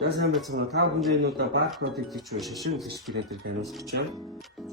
За сайн байцгаана. Та бүхэнд энэ удаа баркодыг хийчих шашин үзэгч принтер таниулах гэж байна.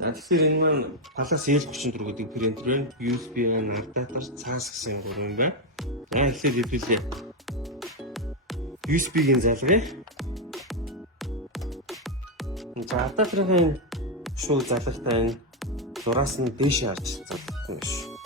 За тэгэхээр энэ маань Palace L34 гэдэг принтер байна. USB адаптер цаас гэсэн 3 юм байна. За эхлээд хэвлэлээ. USB-гийн залгая. За адаптерын шууд залгатай энэ зураас нь дээш харж залгах юм шүү.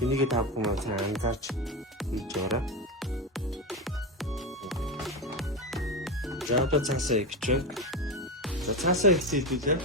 Энийг та бүхэн сайн анзаарч хийж яваарай. За одоо цаасаа ихчээ. За цаасаа ихсэлдүүлээ.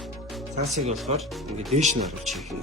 Цаасыг болохоор ингээд дээш нь оруулж хийх юм.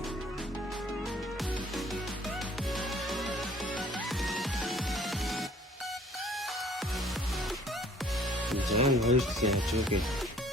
За хоёр талын хажууг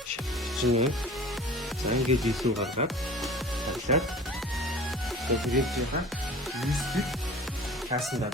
шивчнээ. За ингээд илүү гаргаад таглаад тэгээд USB таасан даа.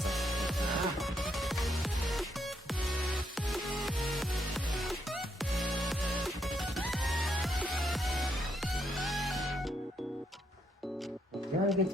Яагаад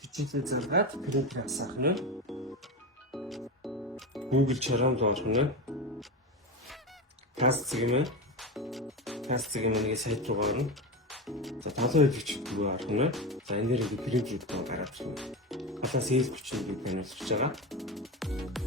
хичээлээ заргаад принтер асаах нь Google Chrome доорх нь тасцгиймээ нэг сайт руу орно. За талын үеч дүү орно. За энэ дээр принтер рүү гараад ирнэ. Палас L34 таниулж байгаа.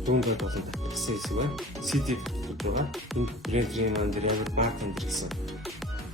Дүүндээ болон татсан хэсэг байна. CD рүү байгаа. Энэ принтерийн маань дээр ямар баг тендер гэсэн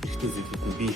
хэрэгтэй зүйлүүд нь бий.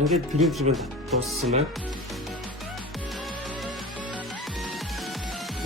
Ингээд принтерыг дууссан байна.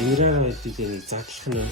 Энэрээ хэдийгээр нэг задлах нь.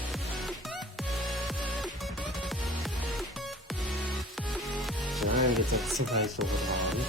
За ингээд задсан файл руу гаргана.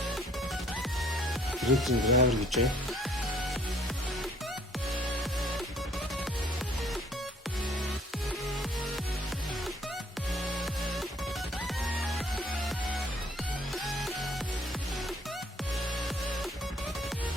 Printer driver гэж байна.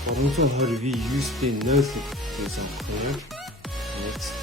Оронцоо 20V USB 0 гэсэн юм. Next.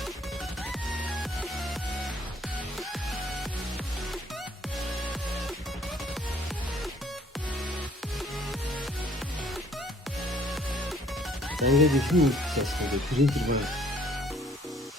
Тэгээд ихний үйлчлэлтэй принтер маань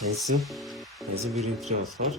хайсан принтер болохоор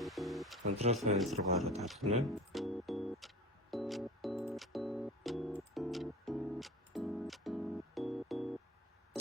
control panel руу гараад харах нь.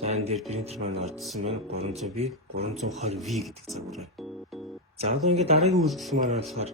За энэ дээр принтер маань ордсон байна. 320V гэдэг загвар. За одоо ингээд дараагийн үйлдэл маань болохоор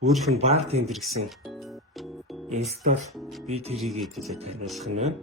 өөрийнх нь bar tender гэсэн install би тэрийг хэвлээ таниулах нь байна.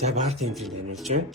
За bar tender-ийг таниулж байна.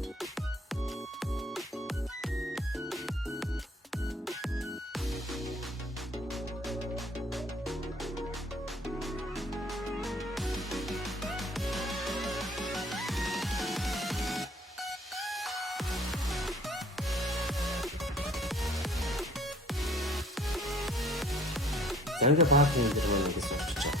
За ингээд баг тендер маань ингэж явчихж байна.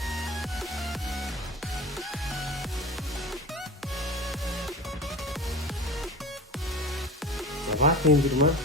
За баг тендер маань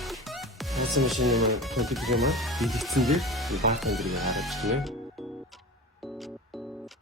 хуусан машины маань компьютер маань бэлэгдсэн дээр баг тендерийг хараад ирнэ.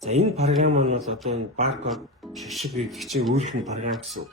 За энэ програм маань бол одоо энэ баркод шишиг хийгчийн өөрийнх нь програм гэсэн үг.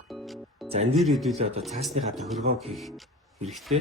За энэ дээр хэдүүлээ одоо цаасныхаа тохиргоог хийх хэрэгтэй.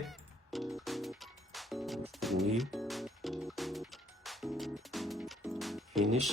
Finish.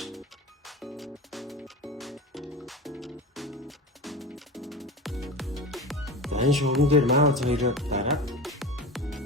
Энэ шуурн дээр маус хоёроо дараад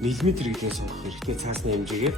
миллиметр гэдгээ сонгох хэрэгтэй цаасны хэмжээгээр.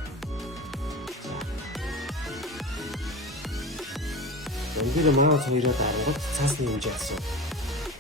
Энэ дээр маус хоёроо дарангууд цаасны хэмжээ асуу.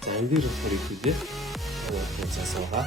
За энэ дээр болохоор ихдээ энэ цаас байгаа.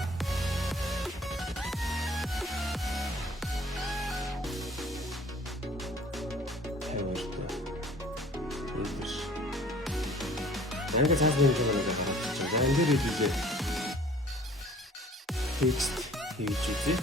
Ингээд цаасны хэмжээ гаргаж чинь. За энэ дээр ихдээ текст хийж үзье.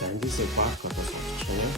За эндээсээ баркодоос авчих юм.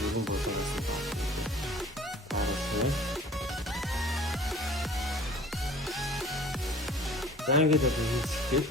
Нэгэн бодоос нь за ингээд одоо хийсгээд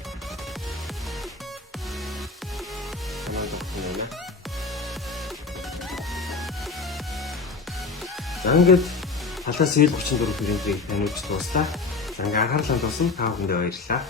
хамаагүй байна. За ингээд талаас L34 принтерийг таниулж дуслаа. За ингээд анхаарал хандуулсан та бүхэндээ баярлалаа.